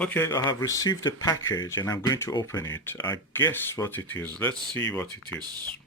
Okay, I have received a package and I'm going to open it. I guess what it is. Let's see what it is.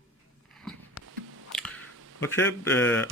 Okay,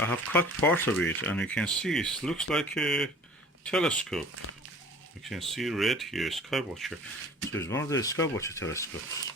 I have cut part of it and you can see it looks like a telescope. You can see red here, Skywatcher. So it's one of the Skywatcher telescopes.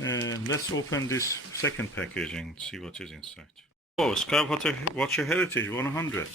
And let's open this second package and see what is inside. Oh, Sky-Watcher Heritage-100.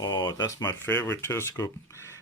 Oh, that's my favorite telescope.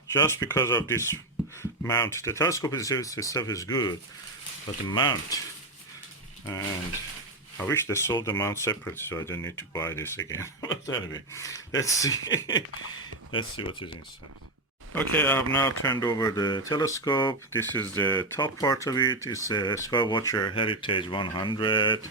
Just because of this mount. The telescope itself is good, but the mount, and I wish they sold the mount separate so I don't need to buy this again. But anyway, let's see. Let's see what is inside. Okay, I have now turned over the telescope. This is the top part of it. It's a Skywatcher Heritage-100.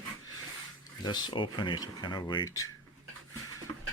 Let's open it. I cannot wait.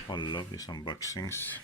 I love these unboxings.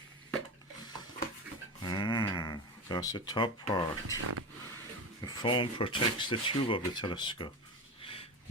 That's the top part. The foam protects the tube of the telescope.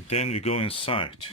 Then we go inside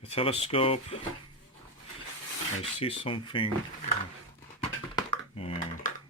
the telescope. I see something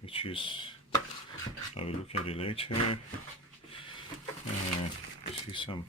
which is, I will look at it later. I see some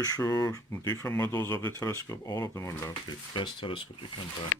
sure different models of the telescope. All of them are lovely. Best telescope you can buy,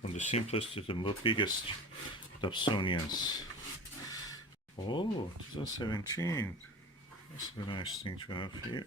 from the simplest to the biggest Dobsonians. Oh, 2017. That's a nice thing to have here.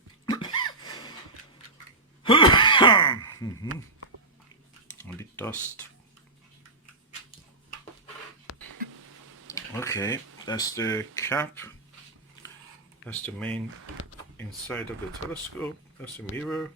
A bit dust. Okay, that's the cap. That's the main inside of the telescope. That's a mirror.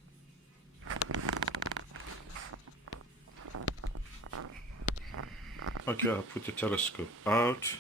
Okay, I'll put the telescope out,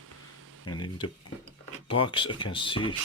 and in the box I can see,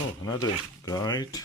oh, another guide.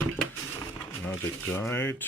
Another guide.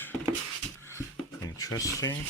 Interesting.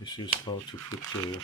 This is how to put the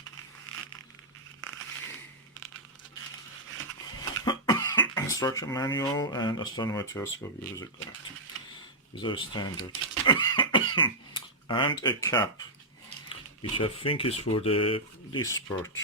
instruction manual and astronomy telescope user guide. These are standard. And a cap, which I think is for this part.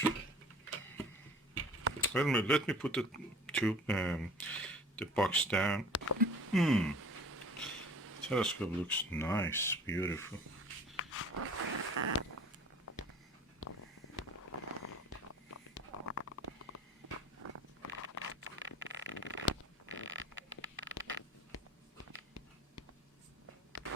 Let me put the tube, the box down. Telescope looks nice, beautiful.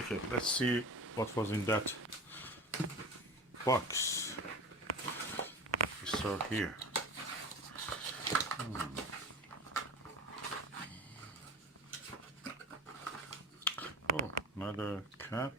Okay, let's see what was in that box. We saw here. Oh, another cap.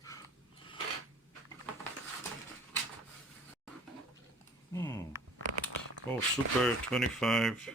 Oh, Super 25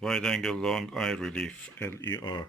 wide angle long eye relief LER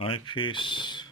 eyepiece.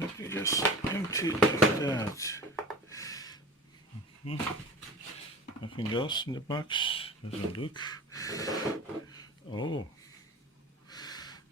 Let me just empty that. Nothing else in the box. Doesn't look. Oh,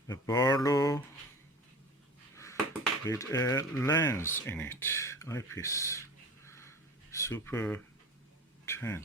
a Barlow with a lens in it. Eyepiece. Super 10.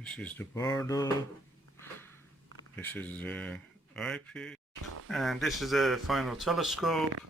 This is the Barlow. This is the eyepiece. And this is the final telescope.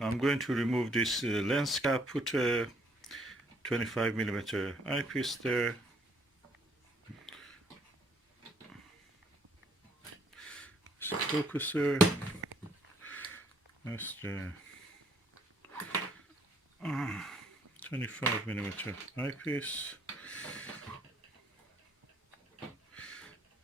I'm going to remove this lens cap, put a 25mm eyepiece there. It's a focuser. That's the 25mm eyepiece.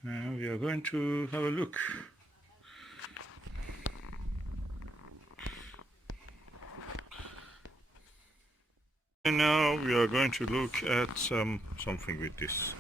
Now we are going to have a look. And now we are going to look at something with this.